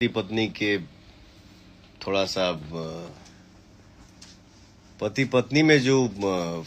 पति पत्नी के थोड़ा सा पति पत्नी में जो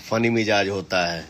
फनी मिजाज होता है,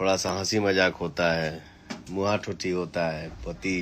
थोड़ा सा हंसी मजाक होता है, मुहा ठुठी होता है। पति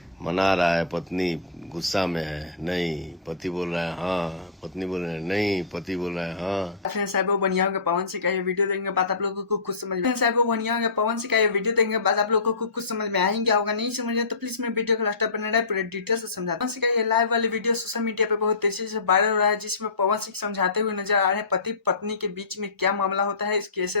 मना रहा है, पत्नी गुस्सा में है, नहीं। पति बोल रहा है हाँ, पत्नी बोल रही है नहीं, पति बोल रहा है हाँ। फ्रेंड्स साहब वो बढ़िया होगा पवन सिंह का ये वीडियो देंगे बात आप लोगों को कुछ समझ में। फ्रेंड्स साहब वो बढ़िया होगा पवन सिंह का ये वीडियो देंगे बात आप लोगों को कुछ समझ में आएंगे होगा, नहीं समझे तो प्लीज मैं वीडियो को लास्ट तक बने रहे पूरे डिटेल से समझा। पवन सिंह का ये लाइव वाली वीडियो सोशल मीडिया पे बहुत तेजी से वायरल हो रहा है, जिसमें पवन सिंह समझाते हुए नजर आ रहे हैं पति पत्नी के बीच में क्या मामला होता है, कैसे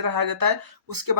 रहा जाता है, उसके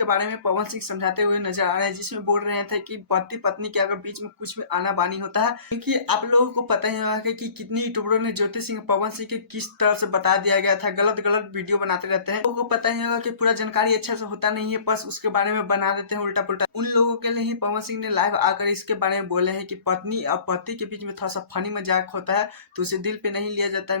बारे में पवन सिंह समझाते हुए नजर आ रहे हैं, जिसमें बोल रहे थे कि पति पत्नी के अगर बीच में कुछ भी आना बानी होता है, क्योंकि आप लोगों को पता ही होगा कि कितनी यूट्यूबरों ने ज्योति सिंह पवन सिंह के किस तरह से बता दिया गया था, गलत गलत वीडियो बनाते रहते हैं। लोगों को पता ही होगा कि पूरा जानकारी अच्छा से होता नहीं है, बस उसके बारे में बना देते हैं उल्टा पुल्टा। उन लोगों के लिए ही पवन सिंह ने लाइव आकर इसके बारे में बोले हैं कि पत्नी और पति के बीच में थोड़ा सा फनी मजाक होता है तो उसे दिल पे नहीं लिया जाता है,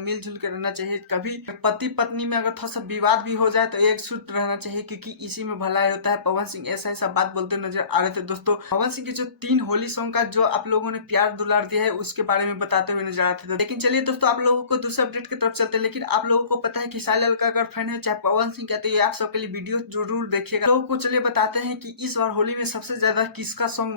मिलजुल कर रहना चाहिए। कभी पति पत्नी में अगर थोड़ा सा विवाद भी हो जाए तो एक सुध रहना चाहिए, क्योंकि इसी में भलाई होता है। पवन सिंह ऐसा ऐसा बात बोलते नजर आ रहे थे। दोस्तों पवन सिंह के जो 3 होली सॉन्ग का जो आप लोगों ने प्यार दुलार दिया है उसके बारे में बताते हुए नजर आते थे। लेकिन चलिए दोस्तों आप लोगों को दूसरे अपडेट की तरफ चलते हैं। लेकिन आप लोगों को पता है कि साई लाल का अगर फैन है चाहे पवन सिंह कहते हैं, आप सबके लिए वीडियो जरूर देखिएगा। लोगों को चलिए बताते हैं कि इस बार होली में सबसे ज्यादा किसका सॉन्ग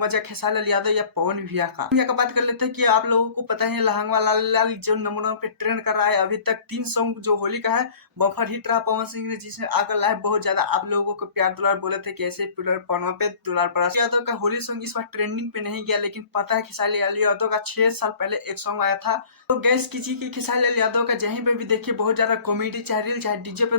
बजा, खेसारी लाल यादव या पवन भैया का बात कर लेते हैं। कि आप लोगों को पता है लहंगा लाल लाल जो नंबरों पे ट्रेंड कर रहा है, अभी तक 3 सॉन्ग जो होली का है बफर हिट रहा पवन सिंह ने, जिसमें आकर लाइव बहुत ज्यादा आप लोगों को प्यार दुलार बोले थे कि ऐसे पनवा पे दुलार पड़ा। यादव का होली सॉन्ग इस बार ट्रेंडिंग पे नहीं गया, लेकिन पता है खेसारी लाल यादव का 6 साल पहले एक सॉन्ग आया था। तो गैस किसी की खेसारी लाल यादव का जहीं पे भी देखिए बहुत ज्यादा कॉमेडी चाहे रील चाहे डीजे पे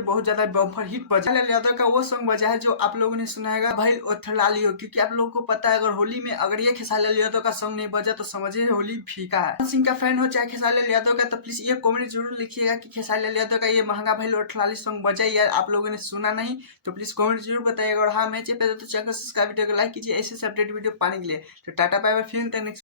बहुत ज्यादा बम्पर हिट बजा। लाल यादव का वो सॉन्ग बजा है जो आप लोगों ने सुना है भाई ओथलाली हो, क्योंकि आप लोगों को पता है अगर होली में अगर ये खेसारी लाल यादव का सॉन्ग नहीं बजा तो समझिए होली फीका है। पवन सिंह का फैन हो चाहे खेसारी लाल यादव का तो प्लीज ये कमेंट जरूर लिखिएगा कि खेसारी लाल यादव का ये महंगा भाई ओथलाली सॉन्ग बजा या आप लोगों ने सुना नहीं, तो प्लीज कमेंट जरूर बताइएगा। और हाँ मैं चाहिए तो चैनल सब्सक्राइब वीडियो को लाइक कीजिए ऐसे अपडेट वीडियो पाने के लिए। तो टाटा बाय बाय, फिर नेक्स्ट